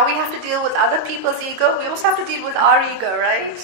Now we have to deal with other people's ego. We also have to deal with our ego, right?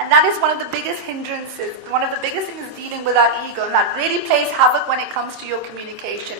And that is one of the biggest hindrances, one of the biggest things dealing with our ego. And that really plays havoc when it comes to your communication.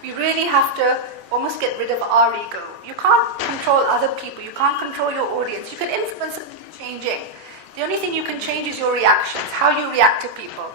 We really have to almost get rid of our ego. You can't control other people. You can't control your audience. You can influence them into changing. The only thing you can change is your reactions, how you react to people.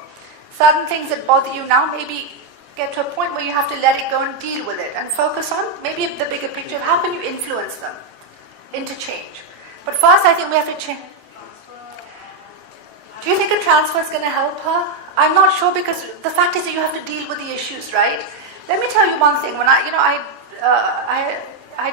Certain things that bother you now, maybe get to a point where you have to let it go and deal with it and focus on maybe the bigger picture of how can you influence them into change. But first I think we have to change. Do you think a transfer is going to help her? I'm not sure, because the fact is that you have to deal with the issues, right? Let me tell you one thing. When I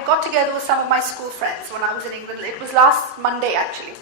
got together with some of my school friends when I was in England. It was last Monday actually.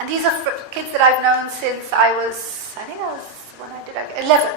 And these are kids that I've known since when I did 11.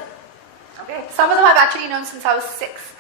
Okay, some of them I've actually known since I was 6.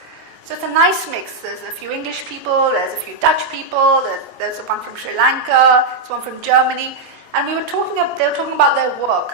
So it's a nice mix. There's a few English people, there's a few Dutch people, there's one from Sri Lanka, there's one from Germany. And they were talking about their work.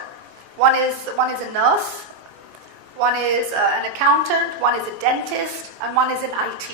One is a nurse, one is an accountant, one is a dentist, and one is in IT.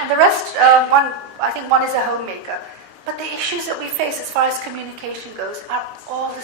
And the rest, I think one is a homemaker. But the issues that we face as far as communication goes are all the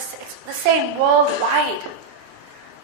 same worldwide.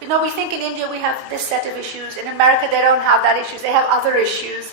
You know, we think in India we have this set of issues. In America they don't have that issues. They have other issues.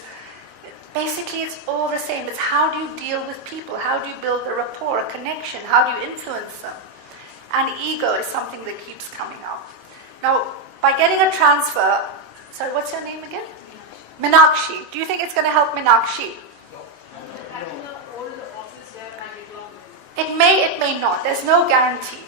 Basically it's all the same. It's how do you deal with people? How do you build a rapport, a connection? How do you influence them? And ego is something that keeps coming up. Now, by getting a transfer, sorry, what's her name again? Meenakshi. Do you think it's going to help Meenakshi? It may, it may not. There's no guarantee.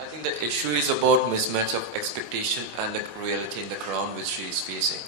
I think the issue is about mismatch of expectation and the reality in the ground which she is facing.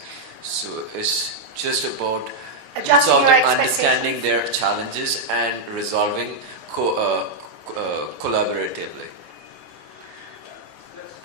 So it's just about each of them understanding their challenges and resolving collaboratively.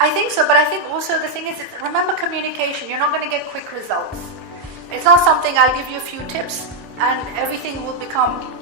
I think so, but I think also the thing is, remember communication. You're not going to get quick results. It's not something I'll give you a few tips and everything will become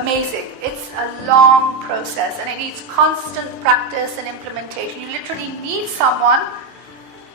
amazing. It's a long process and it needs constant practice and implementation. You literally need someone.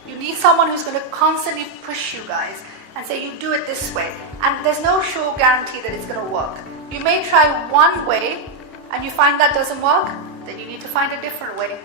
You need someone who's going to constantly push you guys and say, you do it this way. And there's no sure guarantee that it's going to work. You may try one way and you find that doesn't work, then you need to find a different way,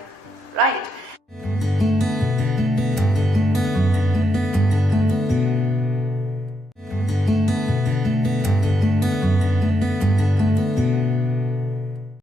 right?